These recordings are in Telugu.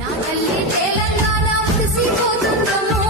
నా తల్లి తెలంగాణ మురిసిపోతుందమ్మో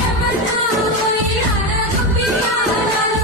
ఏమన్నావు ఈ ఆడగొప్పియాలలో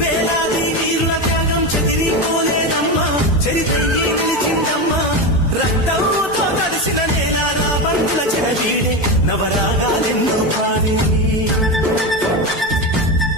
వేలాది వీరుల త్యాగం చెదిరిపోలేదమ్మా చరిత్రయే నిలిచిందమ్మా రక్తంతో తడిసిన నేల రాబంటుల చెరవీడే నవరాగాలెన్నో పాడి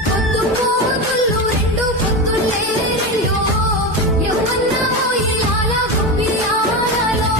పొద్దు పోతుళ్ళు రెండు పొద్దులే రెండు యవ్వన్నావు ఈ ఆడగొప్పియాలలో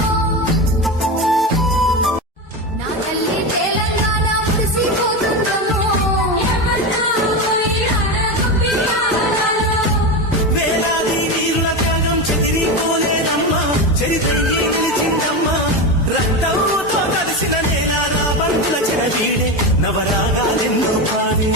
నా తల్లి తెలంగాణ మురిసిపోతుందమ్మో ఏమన్నావు ఈ ఆడగొప్పియాలలో వేలాది వీరుల త్యాగం చెదిరిపోలేదమ్మా చరిత్రయే నిలిచిందమ్మా రక్తంతో తడిసిన నేల రాబంటుల చెరవీడే నవరాగాలెన్నో పాడి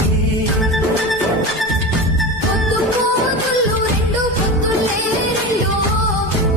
పొద్దు పోతుళ్ళు రెండు పొద్దులే రెండు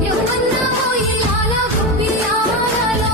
యవ్వన్నావు ఈ ఆడగొప్పియాలలో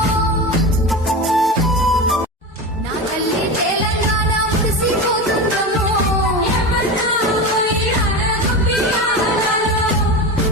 నా తల్లి తెలంగాణ మురిసిపోతుందమ్మో ఏమన్నావు ఈ ఆడగొప్పియాలలో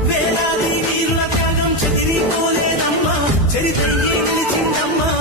వేలాది వీరుల త్యాగం చెదిరిపోలేదమ్మా చరిత్రయే నిలిచిందమ్మా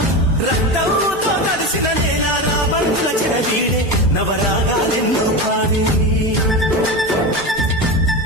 రక్తంతో తడిసిన నేల రాబంటుల చెరవీడే నవరాగాలెన్నో పాడి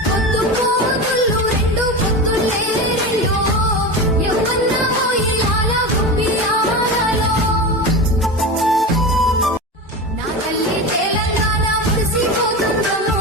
పొద్దు పోతుళ్ళు రెండు పొద్దులే రెండు యవ్వన్నావు ఈ ఆడగొప్పియాలలో నా తల్లి తెలంగాణ మురిసిపోతుందమ్మో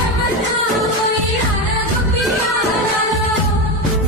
ఏమన్నావు ఈ ఆడగొప్పియాలలో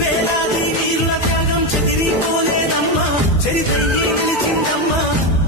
వేలాది వీరుల త్యాగం చెదిరిపోలేదమ్మా చరిత్రయే నిలిచిందమ్మా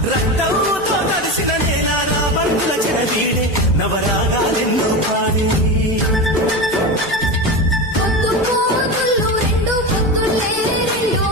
రక్తంతో తడిసిన నేల రాబంటుల చెరవీడే నవరాగాలెన్నో పాడి పొద్దు పోతుళ్ళు రెండు పొద్దులే రెండు యవ్వన్నావు ఈ ఆడగొప్పియాలలో నా తల్లి తెలంగాణ మురిసిపోతుందమ్మో ఏమన్నావు ఈ ఆడగొప్పియాలలో నవరాగాలెన్నో పాడి పొద్దు పోతుళ్ళు రెండు పొద్దులే రెండు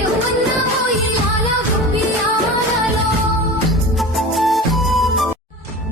యవ్వన్నావు ఈ ఆడగొప్పియాలలో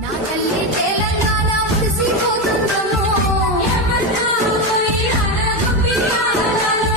నా తల్లి తెలంగాణ మురిసిపోతుందమ్మో ఏమన్నావు ఈ ఆడగొప్పియాలలో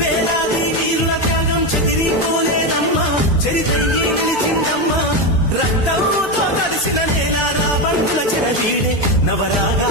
వేలాది వీరుల త్యాగం చెదిరిపోలేదమ్మా చరిత్రయే నిలిచిందమ్మా రక్తంతో తడిసిన నేల రాబంటుల చెరవీడే నవరాగా